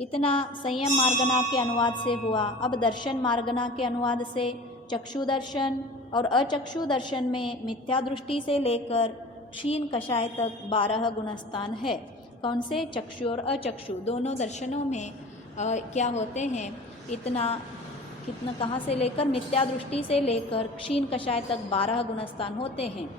इतना संयम मार्गना के अनुवाद से हुआ। अब दर्शन मार्गना के अनुवाद से चक्षु दर्शन और अचक्षु दर्शन में मिथ्या दृष्टि से लेकर क्षीण कषाय तक 12 गुणस्थान है। कौन से? चक्षु और अचक्षु दोनों दर्शनों में क्या होते हैं? कितना कहाँ से लेकर मिथ्या दृष्टि से लेकर क्षीण कषाय तक 12 गुणस्थान होते हैं।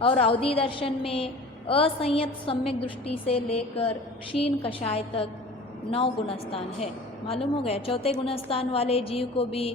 और अवधि दर्शन में असंयत सम्यक दृष्टि से लेकर क्षीण कषाय तक 9 गुणस्थान है, मालूम हो गया। 4थे गुणस्थान वाले जीव को भी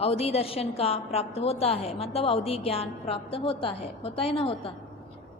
अवधि दर्शन का प्राप्त होता है, मतलब अवधि ज्ञान प्राप्त होता है ना होता?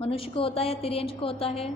मनुष्य को होता है या तिर्यंच को होता है?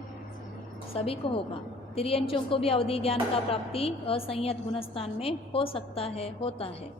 सभी को होगा। तिर्यंचों को भी अवधि ज्ञान का प्राप्ति असंयत गुणस्थान में हो सकता है, होता है।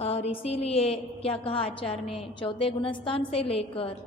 और इसीलिए क्या कहा आचार्य ने? 4थे गुणस्थान से लेकर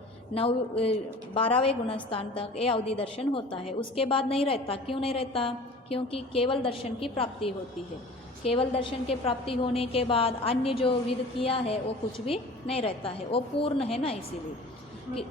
12वें गुणस्थान तक ये अवधि दर्शन होता है, उसके बाद नहीं रहता। क्यों नहीं रहता? क्योंकि केवल दर्शन की प्राप्ति होती है। केवल दर्शन के प्राप्ति होने के बाद अन्य जो विध किया है वो कुछ भी नहीं रहता है, वो पूर्ण है ना। इसीलिए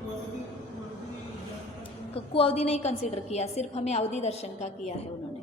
कुअवधि नहीं कंसिडर किया, सिर्फ हमें अवधि दर्शन का किया है उन्होंने।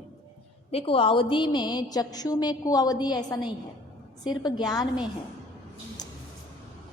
देखो अवधि में चक्षु में कुअवधि ऐसा नहीं है, सिर्फ ज्ञान में है।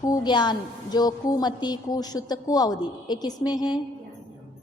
कुज्ञान जो कुमति कुशुद्ध कुअवधि ये किसमें है?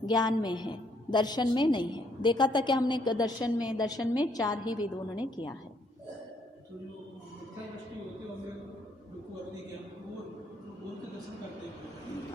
ज्ञान में है, दर्शन में नहीं है। देखा था कि हमने दर्शन में 4 ही विध उन्होंने किया है।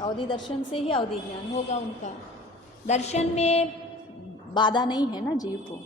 अवधि दर्शन से ही अवधि ज्ञान होगा उनका। दर्शन में बाधा नहीं है ना जीव को।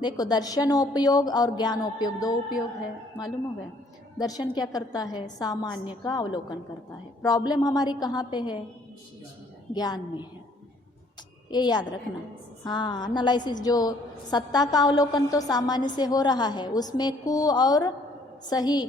देखो दर्शनोपयोग और ज्ञानोपयोग 2 उपयोग है, मालूम हो गया। दर्शन क्या करता है? सामान्य का अवलोकन करता है। प्रॉब्लम हमारी कहाँ पे है? ज्ञान में है, ये याद रखना। हाँ, एनालिसिस जो सत्ता का अवलोकन तो सामान्य से हो रहा है, उसमें कु और सही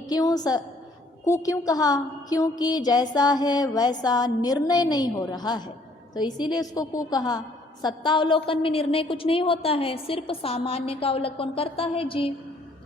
कु क्यों कहा? क्योंकि जैसा है वैसा निर्णय नहीं हो रहा है, तो इसीलिए उसको कु कहा। सत्ता अवलोकन में निर्णय कुछ नहीं होता है, सिर्फ सामान्य का अवलोकन करता है जीव,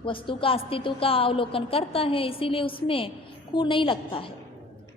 वस्तु का अस्तित्व का अवलोकन करता है, इसीलिए उसमें खू नहीं लगता है।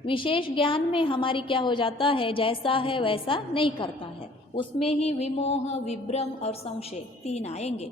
विशेष ज्ञान में हमारी क्या हो जाता है, जैसा है वैसा नहीं करता है, उसमें ही विमोह, विभ्रम और संशय 3 आएंगे,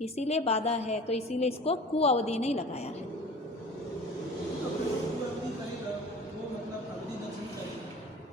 इसीलिए बाधा है। तो इसीलिए इसको कु अवधि नहीं लगाया है।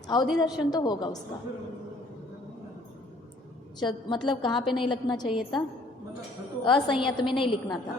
अवधि दर्शन तो होगा उसका, मतलब कहाँ पे नहीं लिखना चाहिए था, असंयत में नहीं लिखना था।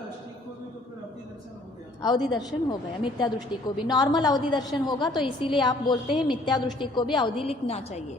अवधि दर्शन हो गया, मिथ्या दृष्टि को भी नॉर्मल अवधि दर्शन होगा, तो इसीलिए आप बोलते हैं मिथ्या दृष्टि को भी अवधि लिखना चाहिए,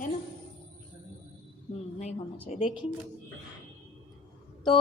है ना। नहीं होना चाहिए, देखेंगे। तो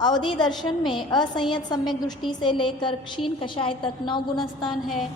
अवधि दर्शन में असंयत सम्यक दृष्टि से लेकर क्षीण कषाय तक 9 गुणस्थान है।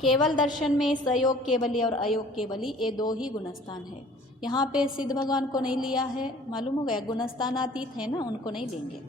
केवल दर्शन में सयोग केवली और अयोग केवली ये 2 ही गुणस्थान है। यहाँ पे सिद्ध भगवान को नहीं लिया है, मालूम हो गया, गुणस्थानातीत है ना, उनको नहीं लेंगे।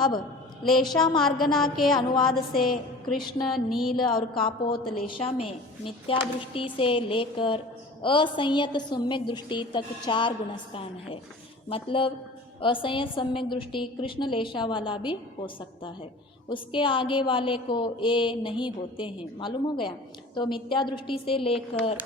अब लेशा मार्गना के अनुवाद से कृष्ण, नील और कापोत लेशा में मिथ्या दृष्टि से लेकर असंयत सम्यक दृष्टि तक 4 गुणस्थान है। मतलब असंयत सम्यक दृष्टि कृष्ण लेशा वाला भी हो सकता है, उसके आगे वाले को ये नहीं होते हैं, मालूम हो गया। तो मिथ्या दृष्टि से लेकर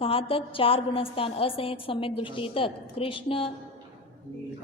कहाँ तक, 4 गुणस्थान असंयत सम्यक दृष्टि तक कृष्ण,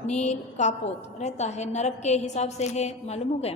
नील, कापोत रहता है, नरक के हिसाब से है, मालूम हो गया।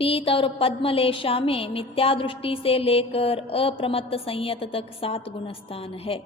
पीत और पद्मलेशा में मिथ्या दृष्टि से लेकर अप्रमत्त संयत तक 7 गुणस्थान है।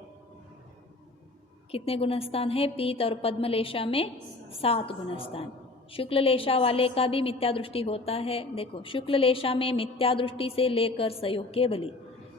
कितने गुणस्थान है पीत और पद्मलेशा में? 7 गुणस्थान। शुक्ल लेशा वाले का भी मिथ्या दृष्टि होता है। देखो, शुक्ल लेशा में मिथ्या दृष्टि से लेकर सयोग केवली,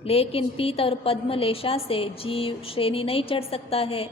लेकिन पीत और पद्मलेशा से जीव श्रेणी नहीं चढ़ सकता है,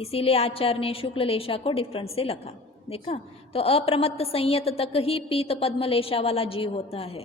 इसीलिए आचार्य ने शुक्ल लेशा को डिफरेंस से लिखा। देखा, तो अप्रमत्त संयत तक ही पीत पद्मलेशा वाला जीव होता है,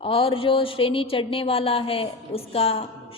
और जो श्रेणी चढ़ने वाला है उसका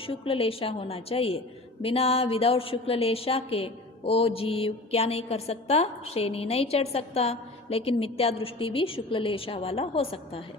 शुक्ल लेशा होना चाहिए। बिना विदाउट शुक्ल लेशा के वो जीव क्या नहीं कर सकता, श्रेणी नहीं चढ़ सकता, लेकिन मिथ्या दृष्टि भी शुक्ल लेशा वाला हो सकता है।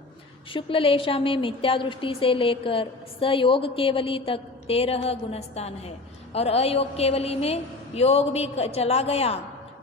शुक्ल लेशा में मिथ्या दृष्टि से लेकर सयोग केवली तक 13 गुणस्थान है, और अयोग केवली में योग भी चला गया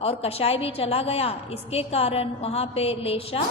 और कषाय भी चला गया, इसके कारण वहाँ पे लेशा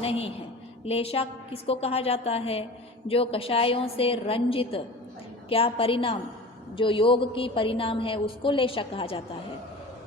नहीं है। लेशा किसको कहा जाता है? जो कषायों से रंजित क्या परिणाम, जो योग की परिणाम है उसको लेशा कहा जाता है।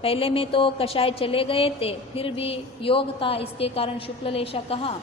पहले में तो कषाय चले गए थे, फिर भी योग था, इसके कारण शुक्ल लेशा कहा,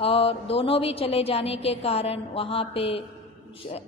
और दोनों भी चले जाने के कारण वहाँ पे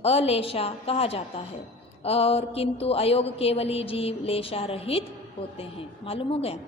अलेशा कहा जाता है। और किंतु अयोग केवली जीव लेशा रहित होते हैं, मालूम हो गया।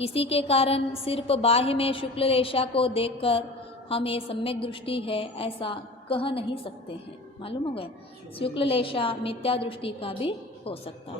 इसी के कारण सिर्फ बाह्य में शुक्ल लेशा को देखकर हम ये सम्यक दृष्टि है ऐसा कह नहीं सकते हैं, मालूम हो गया। शुक्ल लेशा मिथ्या दृष्टि का भी हो सकता है।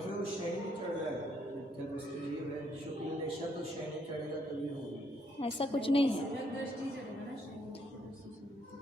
ऐसा कुछ नहीं है,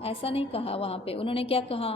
ऐसा नहीं कहा वहाँ पे। उन्होंने क्या कहा,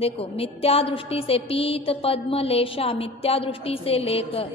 देखो, मिथ्या दृष्टि से पीत पद्म लेशा मिथ्या दृष्टि से लेकर,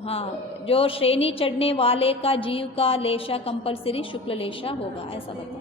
हाँ, जो श्रेणी चढ़ने वाले का जीव का लेशा कंपलसरी शुक्ल लेशा होगा, ऐसा बता।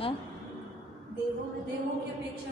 हाँ, देवों की अपेक्षा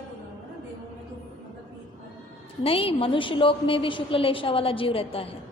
नहीं, मनुष्य लोक में भी शुक्ल लेशा वाला जीव रहता है।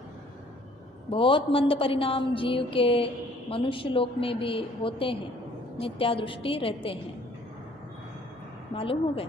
बहुत मंद परिणाम जीव के मनुष्य लोक में भी होते हैं, मिथ्या दृष्टि रहते हैं, मालूम हो गए।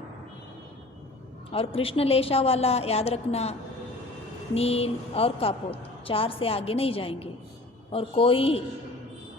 और कृष्ण लेशा वाला याद रखना, नील और कापोत 4 से आगे नहीं जाएंगे। और कोई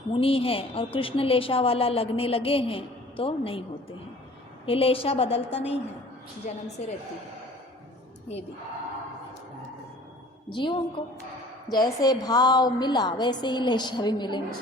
मुनि है और कृष्ण लेशा वाला लगने लगे हैं तो नहीं होते हैं। ये लेशा बदलता नहीं है, जन्म से रहती है। ये भी जीवों को जैसे भाव मिला वैसे ही लेशा भी मिलेंगे।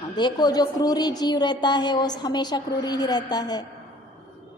हाँ, देखो, जो क्रूरी जीव रहता है वो हमेशा क्रूरी ही रहता है,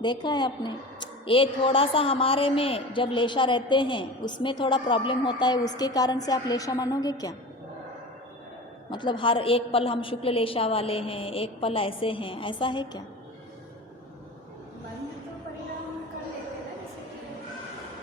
देखा है आपने। ये थोड़ा सा हमारे में जब लेशा रहते हैं उसमें थोड़ा प्रॉब्लम होता है, उसके कारण से आप लेशा मानोगे क्या? मतलब हर एक पल हम शुक्ल लेशा वाले हैं, एक पल ऐसे हैं, ऐसा है क्या?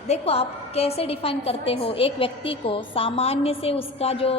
देखो, आप कैसे डिफाइन करते हो एक व्यक्ति को। सामान्य से उसका जो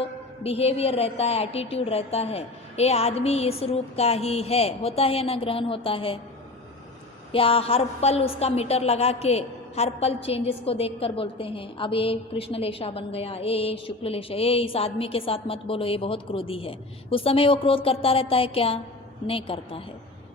बिहेवियर रहता है, एटीट्यूड रहता है, ये आदमी इस रूप का ही है, होता है ना, ग्रहण होता है। या हर पल उसका मीटर लगा के हर पल चेंजेस को देखकर बोलते हैं अब ये कृष्ण लेशा बन गया, ये शुक्ल लेशा, ये इस आदमी के साथ मत बोलो, ये बहुत क्रोधी है। उस समय वो क्रोध करता रहता है क्या? नहीं करता है।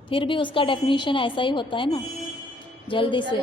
फिर भी उसका डेफिनेशन ऐसा ही होता है ना, जल्दी से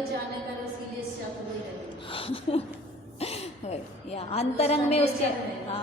या अंतरंग में उसके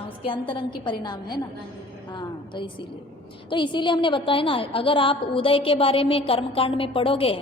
उसके अंतरंग की परिणाम है ना। हाँ, तो इसीलिए हमने बताया ना, अगर आप उदय के बारे में कर्मकांड में पढ़ोगे,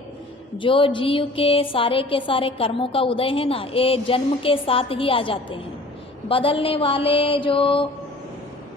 जो जीव के सारे कर्मों का उदय है ना, ये जन्म के साथ ही आ जाते हैं। बदलने वाले जो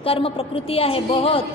कर्म प्रकृतियां है बहुत,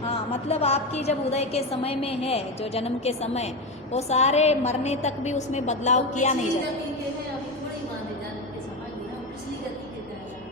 हाँ, मतलब आपकी जब उदय के समय में है, जो जन्म के समय, वो सारे मरने तक भी उसमें बदलाव किया नहीं जाता।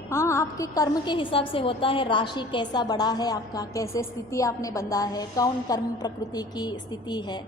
हाँ, आपके कर्म के हिसाब से होता है, राशि कैसा बड़ा है आपका, कैसे स्थिति आपने बंधा है, कौन कर्म प्रकृति की स्थिति है,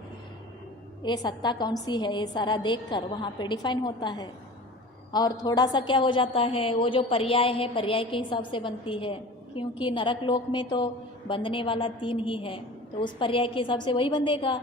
ये सत्ता कौन सी है, ये सारा देखकर वहाँ पे डिफाइन होता है। और थोड़ा सा क्या हो जाता है, वो जो पर्याय है, पर्याय के हिसाब से बनती है, क्योंकि नरक लोक में तो बंधने वाला 3 ही है, तो उस पर्याय के हिसाब से वही बंधेगा।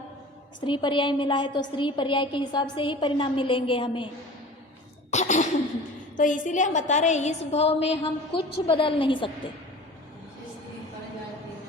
स्त्री पर्याय मिला है तो स्त्री पर्याय के हिसाब से ही परिणाम मिलेंगे हमें। तो इसीलिए हम बता रहे हैं, इस भाव में हम कुछ बदल नहीं सकते।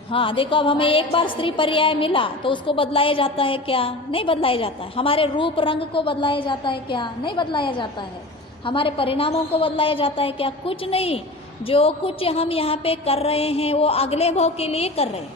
हाँ, देखो, अब हमें एक बार स्त्री पर्याय मिला तो उसको बदलाया जाता है क्या? नहीं बदलाया जाता है। हमारे रूप रंग को बदलाया जाता है क्या? नहीं बदलाया जाता है। हमारे परिणामों को बदलाया जाता है क्या? कुछ नहीं। जो कुछ हम यहाँ पे कर रहे हैं वो अगले भाव के लिए कर रहे हैं।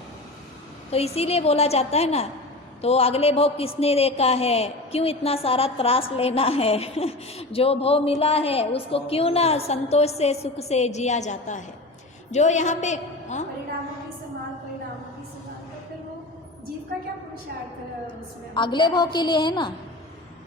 तो इसीलिए बोला जाता है ना, तो अगले भाव किसने देखा है, क्यों इतना सारा त्रास लेना है। जो भाव मिला है उसको क्यों ना संतोष से, सुख से जिया जाता है। जो यहाँ पे परिणामों की समान तो फिर वो जीव का क्या पुरुषार्थ उसमें? अगले भाव के लिए है ना,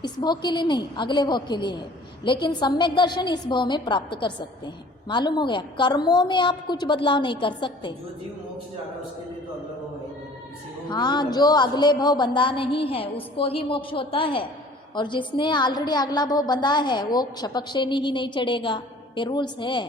इस भाव के लिए नहीं, अगले भाव के लिए है। लेकिन सम्यक दर्शन इस भाव में प्राप्त कर सकते हैं। मालूम हो गया? कर्मों में आप कुछ बदलाव नहीं कर सकते। जो जीव मोक्ष जा रहा है उसके लिए तो अगला भाव है। हाँ, जो अगले भाव बंधा नहीं है उसको ही मोक्ष होता है, और जिसने ऑलरेडी अगला भाव बंधा है वो क्षपक श्रेणी ही नहीं चढ़ेगा। ये रूल्स है।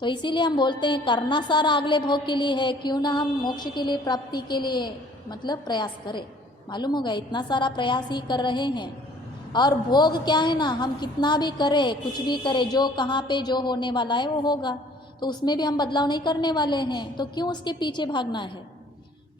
तो इसीलिए हम बोलते हैं करना सारा अगले भाव के लिए है, क्यों ना हम मोक्ष के लिए, प्राप्ति के लिए मतलब प्रयास करें। मालूम होगा, इतना सारा प्रयास ही कर रहे हैं। और भोग क्या है ना, हम कितना भी करें, कुछ भी करें, जो कहाँ पे जो होने वाला है वो होगा, तो उसमें भी हम बदलाव नहीं करने वाले हैं। तो क्यों उसके पीछे भागना है?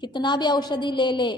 कितना भी औषधि ले ले,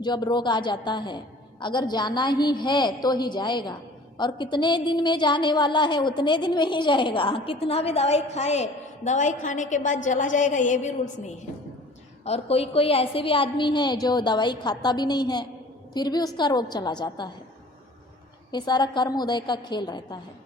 जो अब रोग आ जाता है, अगर जाना ही है तो ही जाएगा, और कितने दिन में जाने वाला है उतने दिन में ही जाएगा। कितना भी दवाई खाए, दवाई खाने के बाद चला जाएगा, ये भी रूल्स नहीं है। और कोई ऐसे भी आदमी है जो दवाई खाता भी नहीं है, फिर भी उसका रोग चला जाता है। ये सारा कर्म उदय का खेल रहता है।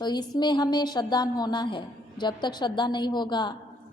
तो इसमें हमें श्रद्धान होना है। जब तक श्रद्धा नहीं होगा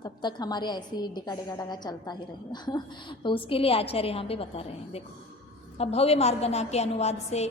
तब तक हमारे ऐसे ही डिका चलता ही रहेगा। तो उसके लिए आचार्य यहाँ पे बता रहे हैं। देखो, अब भव्य मार्गना के अनुवाद से,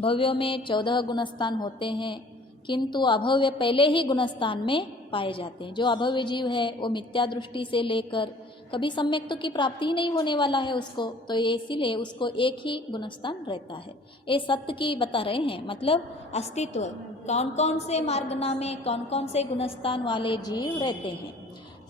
भव्यों में 14 गुणस्थान होते हैं, किंतु अभव्य पहले ही गुणस्थान में पाए जाते हैं। जो अभव्य जीव है वो मिथ्या दृष्टि से लेकर कभी सम्यक्त्व की प्राप्ति ही नहीं होने वाला है उसको, तो ये इसीलिए उसको एक ही गुणस्थान रहता है। ये सत्य की बता रहे हैं, मतलब अस्तित्व, कौन कौन से मार्गना में कौन कौन से गुणस्थान वाले जीव रहते हैं।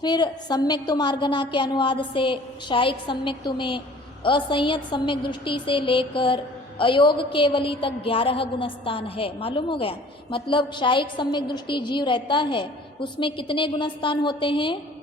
फिर सम्यक्त्व मार्गना के अनुवाद से शायिक सम्यक्त्व में असंयत सम्यक दृष्टि से लेकर अयोग केवली तक 11 गुणस्थान है। मालूम हो गया? मतलब शायिक सम्यक दृष्टि जीव रहता है, उसमें कितने गुणस्थान होते हैं?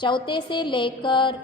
चौथे से लेकर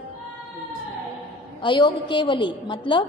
अयोग केवली, मतलब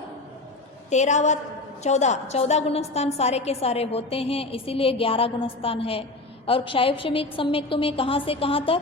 13वां 14 गुणस्थान सारे के सारे होते हैं, इसीलिए 11 गुणस्थान है। और क्षायुक्षमिक सम्यक्त्व में कहाँ से कहाँ तक?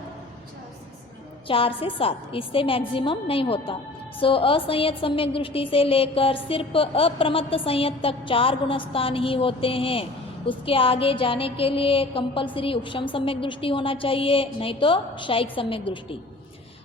4 से 7, इससे मैक्सिमम नहीं होता। सो असंयत सम्यक दृष्टि से लेकर सिर्फ अप्रमत्त संयत तक 4 गुणस्थान ही होते हैं। उसके आगे जाने के लिए कंपलसरी उपशम सम्यक दृष्टि होना चाहिए, नहीं तो क्षायिक सम्यक दृष्टि।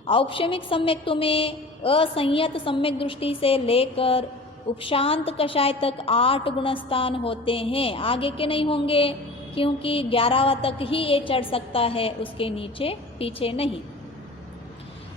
औपशमिक सम्यक्त्व में असंयत सम्यक दृष्टि से लेकर उपशांत कषाय तक 8 गुणस्थान होते हैं। आगे के नहीं होंगे, क्योंकि 11वां तक ही ये चढ़ सकता है, उसके नीचे पीछे नहीं।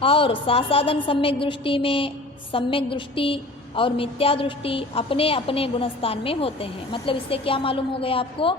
और सासाधन सम्यक दृष्टि में सम्यक दृष्टि और मिथ्या दृष्टि अपने अपने गुणस्थान में होते हैं। मतलब इससे क्या मालूम हो गया आपको?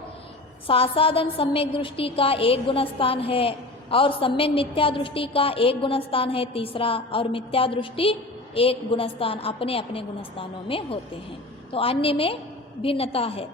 सासाधन सम्यक दृष्टि का एक गुणस्थान है, और सम्यक मिथ्या दृष्टि का एक गुणस्थान है तीसरा, और मिथ्या दृष्टि एक गुणस्थान अपने अपने गुणस्थानों में होते हैं। तो अन्य में भिन्नता है।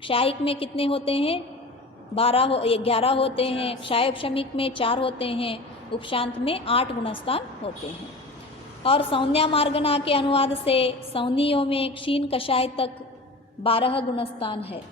क्षायिक में कितने होते हैं? 11 होते हैं। क्षाय उपशमिक में 4 होते हैं। उपशांत में 8 गुणस्थान होते हैं। और संज्ञा मार्गना के अनुवाद से संज्ञियों में क्षीण कषाय तक 12 गुणस्थान है।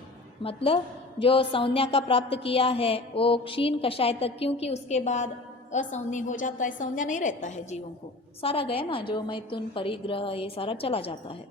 मतलब जो संज्ञा का प्राप्त किया है वो क्षीण कषाय तक, क्योंकि उसके बाद असंज्ञ हो जाता है, संज्ञा नहीं रहता है जीवों को, सारा गया ना, जो मैथुन परिग्रह ये सारा चला जाता है।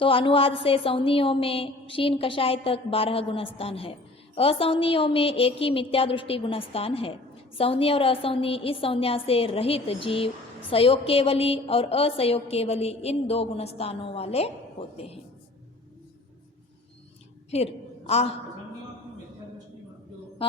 तो अनुवाद से संज्ञियों में क्षीण कषाय तक 12 गुणस्थान है। असंज्ञियों में एक ही मिथ्या दृष्टि गुणस्थान है। संज्ञ और असंज्ञ इस संज्ञा से रहित जीव सयोग केवली और असयोग केवली इन 2 गुणस्थानों वाले होते हैं। फिर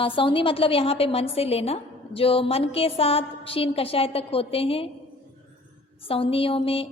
संज्ञ मतलब यहाँ पे मन से लेना, जो मन के साथ क्षीण कषाय तक होते हैं। संज्ञियों में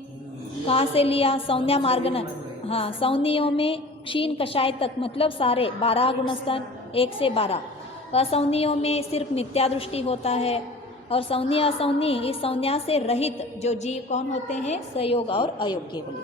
कहाँ से लिया? संज्ञा मार्गना। हाँ, संज्ञियों में क्षीण कषाय तक मतलब सारे 12 गुणस्थान 1 से 12। असंज्ञियों में सिर्फ मिथ्या दृष्टि होता है। और संज्ञ असंज्ञ इस संज्ञा से रहित जो जीव कौन होते हैं? सयोग और अयोग केवली।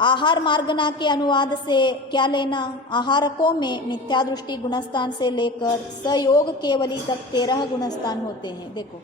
आहार मार्गना के अनुवाद से क्या लेना? आहारकों में मिथ्या दृष्टि गुणस्थान से लेकर सयोग केवली तक 13 गुणस्थान होते हैं। देखो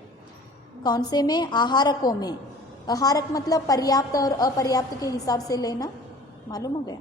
कौन से में? आहारकों में। आहारक मतलब पर्याप्त और अपर्याप्त के हिसाब से लेना, मालूम हो गया।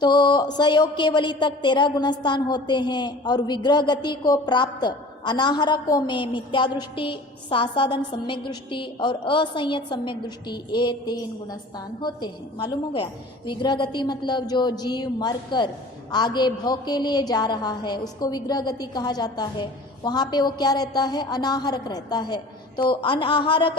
तो सयोग केवली तक 13 गुणस्थान होते हैं। और विग्रह गति को प्राप्त अनाहारकों में मिथ्या दृष्टि, सासादन सम्यक दृष्टि और असंयत सम्यक दृष्टि ये 3 गुणस्थान होते हैं। मालूम हो गया। विग्रह गति मतलब जो जीव मरकर आगे भोग के लिए जा रहा है उसको विग्रह गति कहा जाता है। वहाँ पे वो क्या रहता है? अनाहारक रहता है। तो अनाहारक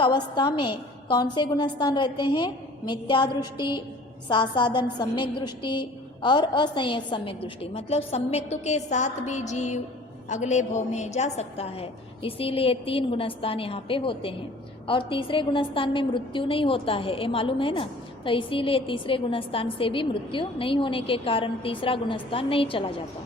अवस्था में कौन से गुणस्थान रहते हैं? मिथ्या दृष्टि, सासादन सम्यक दृष्टि और असंयत सम्यक दृष्टि। मतलब सम्यक के साथ भी जीव अगले भव में जा सकता है, इसीलिए 3 गुणस्थान यहाँ पे होते हैं। और तीसरे गुणस्थान में मृत्यु नहीं होता है, ये मालूम है ना। तो इसीलिए तीसरे गुणस्थान से भी मृत्यु नहीं होने के कारण तीसरा गुणस्थान नहीं चला जाता।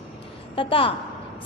तथा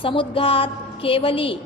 समुद्घात केवली,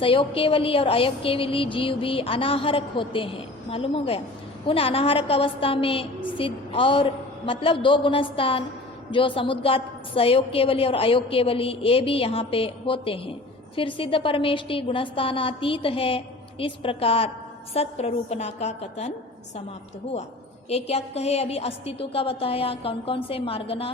सयोग केवली और अयोग केवली जीव भी अनाहारक होते हैं। मालूम हो गया। उन अनाहारक अवस्था में सिद्ध और मतलब 2 गुणस्थान जो समुद्घात, सयोग केवली और अयोग केवली ये भी यहाँ पे होते हैं। फिर सिद्ध परमेष्टि गुणस्थानातीत है। इस प्रकार सत्प्ररूपणा का कथन समाप्त हुआ। ये क्या कहे? अभी अस्तित्व का बताया, कौन कौन से मार्गना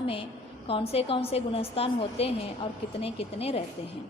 में कौन से गुणस्थान होते हैं और कितने कितने रहते हैं।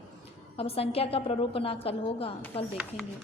अब संख्या का प्ररूपणा कल होगा, कल देखेंगे।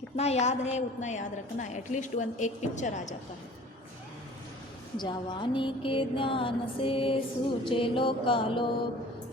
कितना याद है उतना याद रखना है, एटलीस्ट एक पिक्चर आ जाता है। जावानी के ज्ञान से सूचे लोकालो,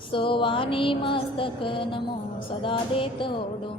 सोवानी मस्तक नमो सदा दे तोड़ो।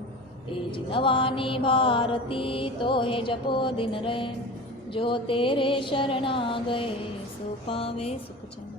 ए जिनवानी भारती तो है जपो दिन रे, जो तेरे शरणा गए सो पावे सुख चैन।